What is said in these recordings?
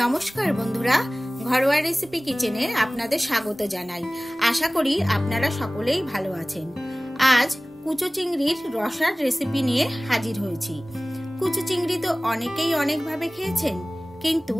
নমস্কার বন্ধুরা, ঘরোয়া রেসিপি কিচেনে আপনাদের স্বাগত জানাই। আশা করি আপনারা সকলেই ভালো আছেন। আজ কুচো চিংড়ির রসার রেসিপি নিয়ে হাজির হয়েছি। কুচো চিংড়ি তো অনেকেই অনেকভাবে খেয়েছেন, কিন্তু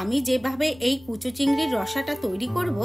আমি যেভাবে এই কুচো চিংড়ির রসাটা তৈরি করব,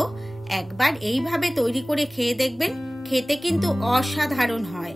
একবার এইভাবে তৈরি করে খেয়ে দেখবেন, খেতে কিন্তু অসাধারণ হয়।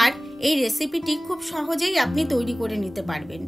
আর এই রেসিপিটি খুব সহজেই আপনি তৈরি করে নিতে পারবেন।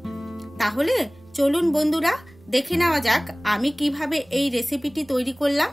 তাহলে চলুন বন্ধুরা, দেখে নেওয়া যাক আমি কিভাবে এই রেসিপিটি তৈরি করলাম।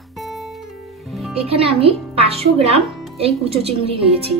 এখানে আমি 500 গ্রাম এই কুচো চিংড়ি নিয়েছি।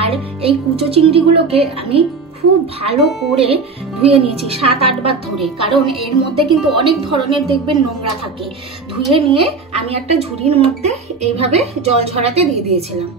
আর এই কুচো চিংড়িগুলোকে আমি খুব ভালো করে ধুয়ে নিয়েছি 7-8 বার ধরে, কারণ এর মধ্যে কিন্তু অনেক ধরনের দেখবেন নোংরা থাকে। ধুয়ে নিয়ে আমি একটা ঝুড়ির মধ্যে এইভাবে জল ঝরাতে দিয়ে দিয়েছিলাম।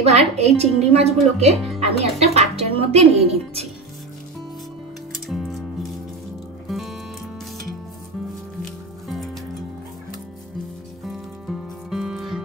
এবার এই চিংড়ি মাছগুলোকে আমি একটা পাত্রের মধ্যে নিয়ে নিচ্ছি।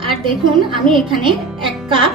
আর দেখুন, আমি এখানে 1 কাপ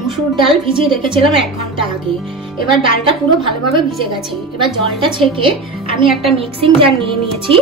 মসুর ডাল ভিজিয়ে রেখেছিলাম 1 ঘন্টা আগে। এবার ডালটা পুরো ভালোভাবে ভিজে গেছে। এবার জলটা ছেঁকে আমি একটা মিক্সিং জার নিয়ে নিয়েছি।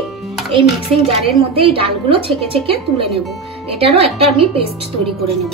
এই মিক্সিং জারের মধ্যে এই ডালগুলো ছেঁকে ছেঁকে তুলে নেব। এটারও একটা আমি পেস্ট তৈরি করে নেব।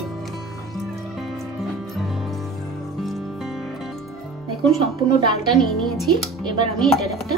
দেখুন, সম্পূর্ণ ডালটা নিয়ে নিয়েছি। এবার আমি এটার একটা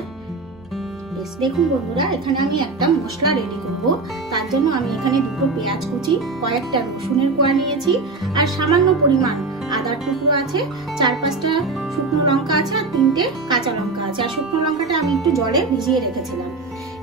দেখুন বন্ধুরা, এখানে আমি একটা মশলা রেডি করব। তার জন্য আমি এখানে 2টো পেঁয়াজ কুচি, কয়েকটা রসুনের কোয়া নিয়েছি, আর সামান্য পরিমাণ আদার টুকরো আছে, 4-5টা শুকনো লঙ্কা আছে, আর 3টে কাঁচা লঙ্কা আছে। আর শুকনো লঙ্কাটা আমি একটু জলে ভিজিয়ে রেখেছিলাম।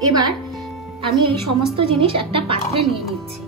এবার আমি এই সমস্ত জিনিস একটা পাত্রে নিয়ে নিচ্ছি।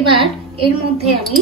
এবার এর মধ্যে আমি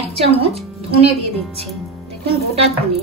1 চামচ ধনে দিয়ে দিচ্ছি। দেখুন, গোটা ধনে,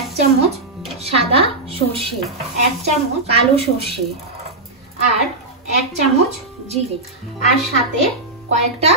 1 চামচ সাদা সর্ষে, 1 চামচ কালো সর্ষে, আর 1 চামচ জিরে, আর সাথে কয়েকটা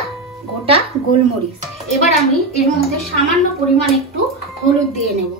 গোটা গোলমরিচ। এবার আমি এর মধ্যে সামান্য পরিমাণ একটু হলুদ দিয়ে নেব,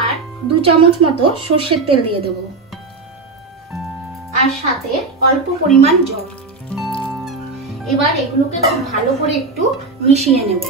আর 2 চামচ মতো সর্ষের তেল দিয়ে দেব, আর সাথে অল্প পরিমাণ জল। এবার এগুলোকে খুব ভালো করে একটু মিশিয়ে নেব।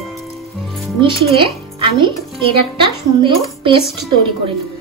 মিশিয়ে আমি এর একটা সুন্দর পেস্ট তৈরি করে নেব।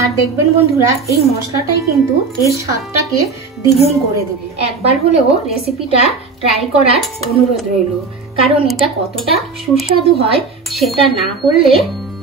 আর দেখবেন বন্ধুরা, এই মশলাটাই কিন্তু এর স্বাদটাকে দ্বিগুণ করে দেবে। একবার হলেও রেসিপিটা ট্রাই করার অনুরোধ রইল, কারণ এটা কতটা সুস্বাদু হয় সেটা না করলে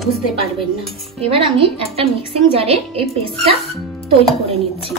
বুঝতে পারবেন না। এবার আমি একটা মিক্সিং জারে এই পেস্টটা তৈরি করে নিচ্ছি।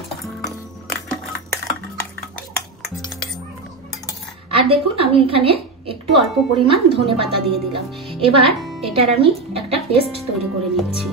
আর দেখুন, আমি এখানে একটু অল্প পরিমাণ ধনেপাতা দিয়ে দিলাম। এবার এটার আমি একটা পেস্ট তৈরি করে নিচ্ছি।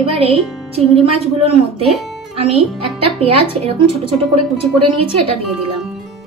এবার এই চিংড়ি মাছগুলোর মধ্যে আমি একটা পেঁয়াজ এরকম ছোট ছোট করে কুচি করে নিয়েছি, এটা দিয়ে দিলাম।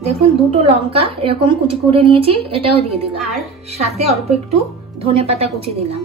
দেখুন, 2টো লঙ্কা এরকম কুচি করে নিয়েছি, এটাও দিয়ে দিলাম। আর সাথে অল্প একটু ধনেপাতা কুচি দিলাম।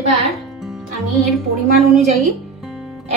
এবার আমি এর পরিমাণ অনুযায়ী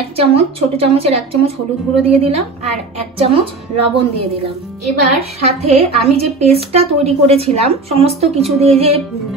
1 চামচ, ছোট চামচের 1 চামচ হলুদ গুঁড়ো দিয়ে দিলাম, আর 1 চামচ লবণ দিয়ে দিলাম। এবার সাথে আমি যে পেস্টটা তৈরি করেছিলাম, সমস্ত কিছু দিয়ে যে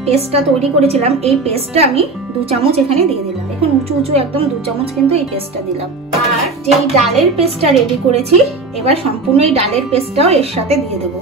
পেস্টটা তৈরি করেছিলাম, এই পেস্টটা আমি 2 চামচ এখানে দিয়ে দিলাম। এখন উঁচু উঁচু একদম 2 চামচ কিন্তু এই পেস্টটা দিলাম। আর যে ডালের পেস্টটা রেডি করেছি, এবার সম্পূর্ণ এই ডালের পেস্টটাও এর সাথে দিয়ে দেবো।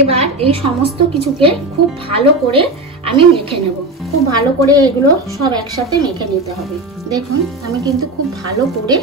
এবার এই সমস্ত কিছুকে খুব ভালো করে আমি মেখে নেব। খুব ভালো করে এগুলো সব একসাথে মেখে নিতে হবে। দেখুন, আমি কিন্তু খুব ভালো করে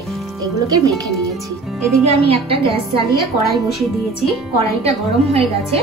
এগুলোকে মেখে নিয়েছি। এদিকে আমি একটা গ্যাস জ্বালিয়ে কড়াই বসিয়ে দিয়েছি। কড়াইটা গরম হয়ে গেছে।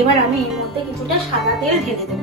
এবার আমি এর মধ্যে কিছুটা সাদা তেল ঢেলে দেব।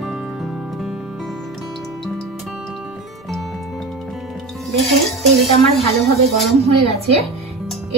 দেখুন, তেলটা আমার ভালোভাবে গরম হয়ে গেছে।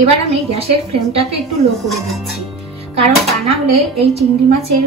এবার আমি গ্যাসের ফ্লেমটাকে একটু লো করে দিচ্ছি, কারণ তা না হলে এই চিংড়ি মাছের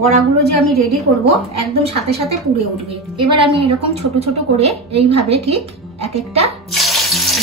বড়াগুলো যে আমি রেডি করব, একদম সাথে সাথে পুড়ে উঠবে। এবার আমি এরকম ছোট ছোট করে এইভাবে ঠিক এক একটা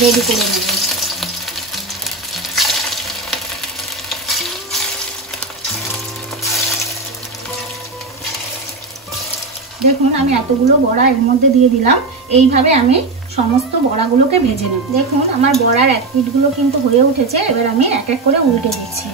রেডি করে নেব। দেখুন, আমি এতগুলো বড়া এর মধ্যে দিয়ে দিলাম। এইভাবে আমি সমস্ত বড়াগুলোকে ভেজে নেব। দেখুন, আমার বড়ার এক পিঠগুলো কিন্তু হয়ে উঠেছে। এবার আমি এক এক করে উল্টে দিচ্ছি।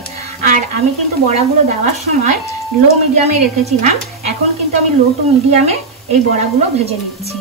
আর আমি কিন্তু বড়াগুলো দেওয়ার সময় লো মিডিয়ামে রেখেছিলাম। এখন কিন্তু আমি লো টু মিডিয়ামে এই বড়াগুলো ভেজে নিচ্ছি।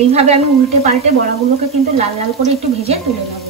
এইভাবে আমি উল্টে পাল্টে বড়াগুলোকে কিন্তু লাল লাল করে একটু ভেজে তুলে নেব।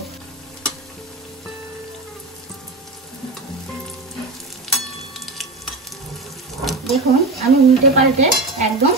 দেখুন আমি উল্টে পাল্টে একদম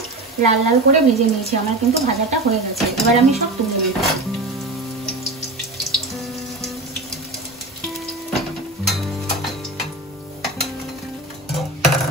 লাল লাল করে ভেজে নিয়েছি। আমার কিন্তু ভাজাটা হয়ে গেছে। এবার আমি সব তুলে নিচ্ছি।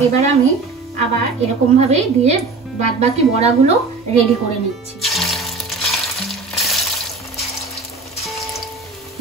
এবার আমি আবার এরকম ভাবে দিয়ে বাদবাকি বড়াগুলো রেডি করে নিচ্ছি।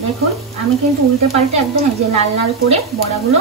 দেখুন আমি কিন্তু উল্টে পাল্টে একদম এই যে লাল লাল করে বড়াগুলো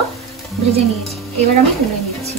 ভেজে নিয়েছি। এবার আমি তুলে নিচ্ছি।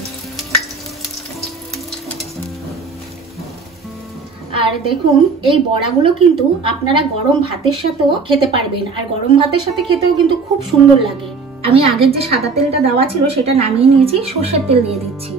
আর দেখুন এই বড়াগুলো কিন্তু আপনারা গরম ভাতের সাথেও খেতে পারবেন, আর গরম ভাতের সাথে খেতেও কিন্তু খুব সুন্দর লাগে। আমি আগের যে সাদা তেলটা দেওয়া ছিল সেটা নামিয়ে নিয়েছি, সরষের তেল দিয়ে দিচ্ছি।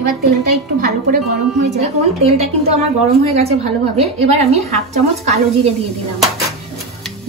এবার তেলটা একটু ভালো করে গরম হয়ে যায়। এখন তেলটা কিন্তু আমার গরম হয়ে গেছে ভালোভাবে। এবার আমি হাফ চামচ কালো জিরে দিয়ে দিলাম,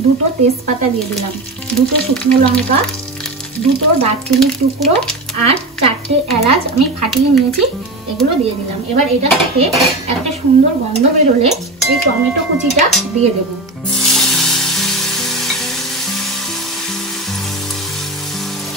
দুটো তেজপাতা দিয়ে দিলাম, দুটো শুকনো লঙ্কা, দুটো দারচিনির টুকরো আর 4টে এলাচ আমি ফাটিয়ে নিয়েছি, এগুলো দিয়ে দিলাম। এবার এটা থেকে একটা সুন্দর গন্ধ বেরোলে এই টমেটো কুচিটা দিয়ে দেব।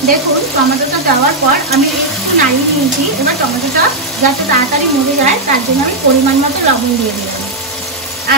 দেখুন টমেটোটা দেওয়ার পর আমি একটু নাড়িয়ে নিয়েছি। এবার টমেটোটা যাতে তাড়াতাড়ি মরে যায় তার জন্য আমি পরিমাণ মতো লবণ দিয়ে দিলাম।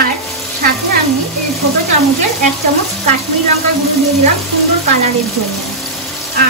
আর সাথে আমি এই ছোট চামচের 1 চামচ কাশ্মীরি লঙ্কার গুঁড়ো দিয়ে দিলাম সুন্দর কালারের জন্য।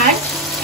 আর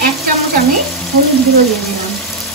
1 চামচ আমি হলুদ গুঁড়ো দিয়ে দিলাম,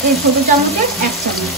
এই ছোট চামচের 1 চামচ।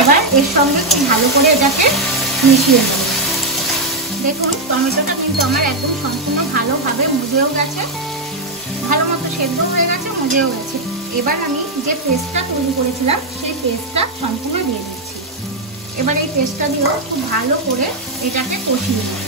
এবার এর সঙ্গে খুব ভালো করে এটাকে মিশিয়ে নেব। দেখুন টমেটোটা কিন্তু আমার একদম সম্পূর্ণ ভালোভাবে মজেও গেছে, ভালো মতো সেদ্ধ হয়ে গেছে, মজেও গেছে। এবার আমি যে পেস্টটা তৈরি করেছিলাম সেই পেস্টটা সম্পূর্ণ দিয়ে দিচ্ছি। এবার এই পেস্টটা দিয়েও খুব ভালো করে এটাকে কষিয়ে নেব।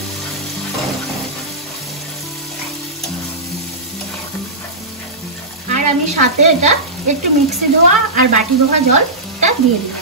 আর আমি সাথে এটা একটু মিক্সি ধোয়া আর বাটি ধোয়া জলটা দিয়ে দিই।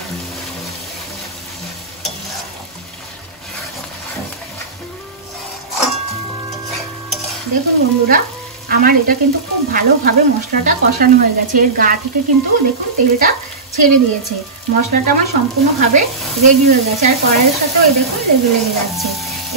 দেখুন বন্ধুরা আমার এটা কিন্তু খুব ভালোভাবে মশলাটা কষানো হয়ে গেছে। এর গা থেকে কিন্তু দেখুন তেলটা ছেড়ে দিয়েছে। মশলাটা আমার সম্পূর্ণভাবে রেডি হয়ে গেছে। আর কড়াইয়ের সাথেও এই দেখুন লেগে যাচ্ছে।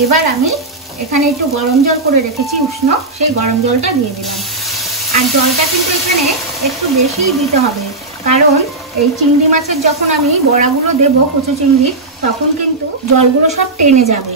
এবার আমি এখানে একটু গরম জল করে রেখেছি উষ্ণ, সেই গরম জলটা দিয়ে দিলাম। আর জলটা কিন্তু এখানে একটু বেশিই দিতে হবে, কারণ এই চিংড়ি মাছের যখন আমি বড়াগুলো দেবো কুচো চিংড়ি, তখন কিন্তু জলগুলো সব টেনে যাবে।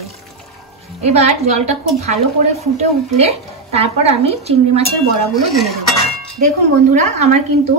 এবার জলটা খুব ভালো করে ফুটে উঠলে তারপর আমি চিংড়ি মাছের বড়াগুলো দিয়ে দেবো। দেখুন বন্ধুরা আমার কিন্তু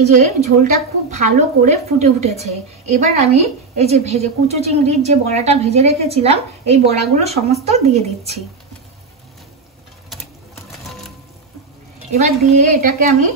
এই যে ঝোলটা খুব ভালো করে ফুটে উঠেছে। এবার আমি এই যে কুচো চিংড়ির যে বড়াটা ভেজে রেখেছিলাম এই বড়াগুলো সমস্ত দিয়ে দিচ্ছি। এবার দিয়ে এটাকে আমি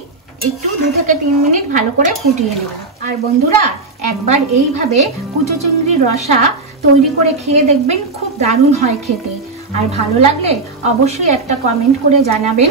একটু 2 থেকে 3 মিনিট ভালো করে ফুটিয়ে নেব। আর বন্ধুরা একবার এইভাবে কুচো চিংড়ির রসা তৈরি করে খেয়ে দেখবেন, খুব দারুণ হয় খেতে। আর ভালো লাগলে অবশ্যই একটা কমেন্ট করে জানাবেন,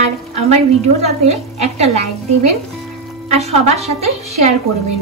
আর আমার ভিডিওটাতে একটা লাইক দেবেন, আর সবার সাথে শেয়ার করবেন।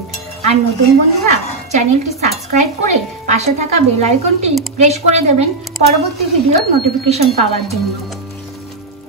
আর নতুন বন্ধুরা চ্যানেলটি সাবস্ক্রাইব করে পাশে থাকা বেল আইকনটি প্রেস করে দেবেন পরবর্তী ভিডিওর নোটিফিকেশন পাওয়ার জন্য।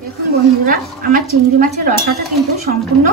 দেখুন বন্ধুরা আমার চিংড়ি মাছের রসাটা কিন্তু সম্পূর্ণ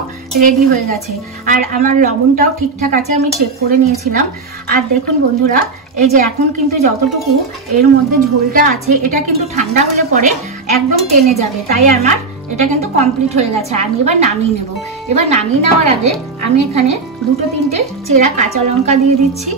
রেডি হয়ে গেছে। আর আমার লবণটাও ঠিকঠাক আছে, আমি চেক করে নিয়েছিলাম। আর দেখুন বন্ধুরা এই যে এখন কিন্তু যতটুকু এর মধ্যে ঝোলটা আছে এটা কিন্তু ঠান্ডা হলে পরে একদম টেনে যাবে, তাই আমার এটা কিন্তু কমপ্লিট হয়ে গেছে। আমি এবার নামিয়ে নেব। এবার নামিয়ে নেওয়ার আগে আমি এখানে 2-3টে চেরা কাঁচা লঙ্কা দিয়ে দিচ্ছি,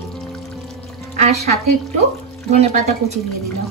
আর সাথে একটু ধনেপাতা কুচি দিয়ে দিলাম।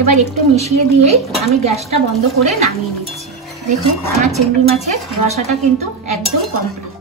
এবার একটু মিশিয়ে দিয়ে আমি গ্যাসটা বন্ধ করে নামিয়ে নিচ্ছি। দেখুন আমার চিংড়ি মাছের রসাটা কিন্তু একদম কমপ্লিট।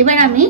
এবার আমি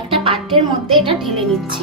একটা পাত্রের মধ্যে এটা ঢেলে নিচ্ছি।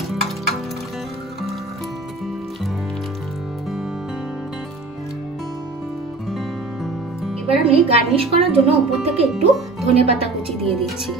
এবার আমি গার্নিশ করার জন্য উপর থেকে একটু ধনেপাতা কুচি দিয়ে দিচ্ছি।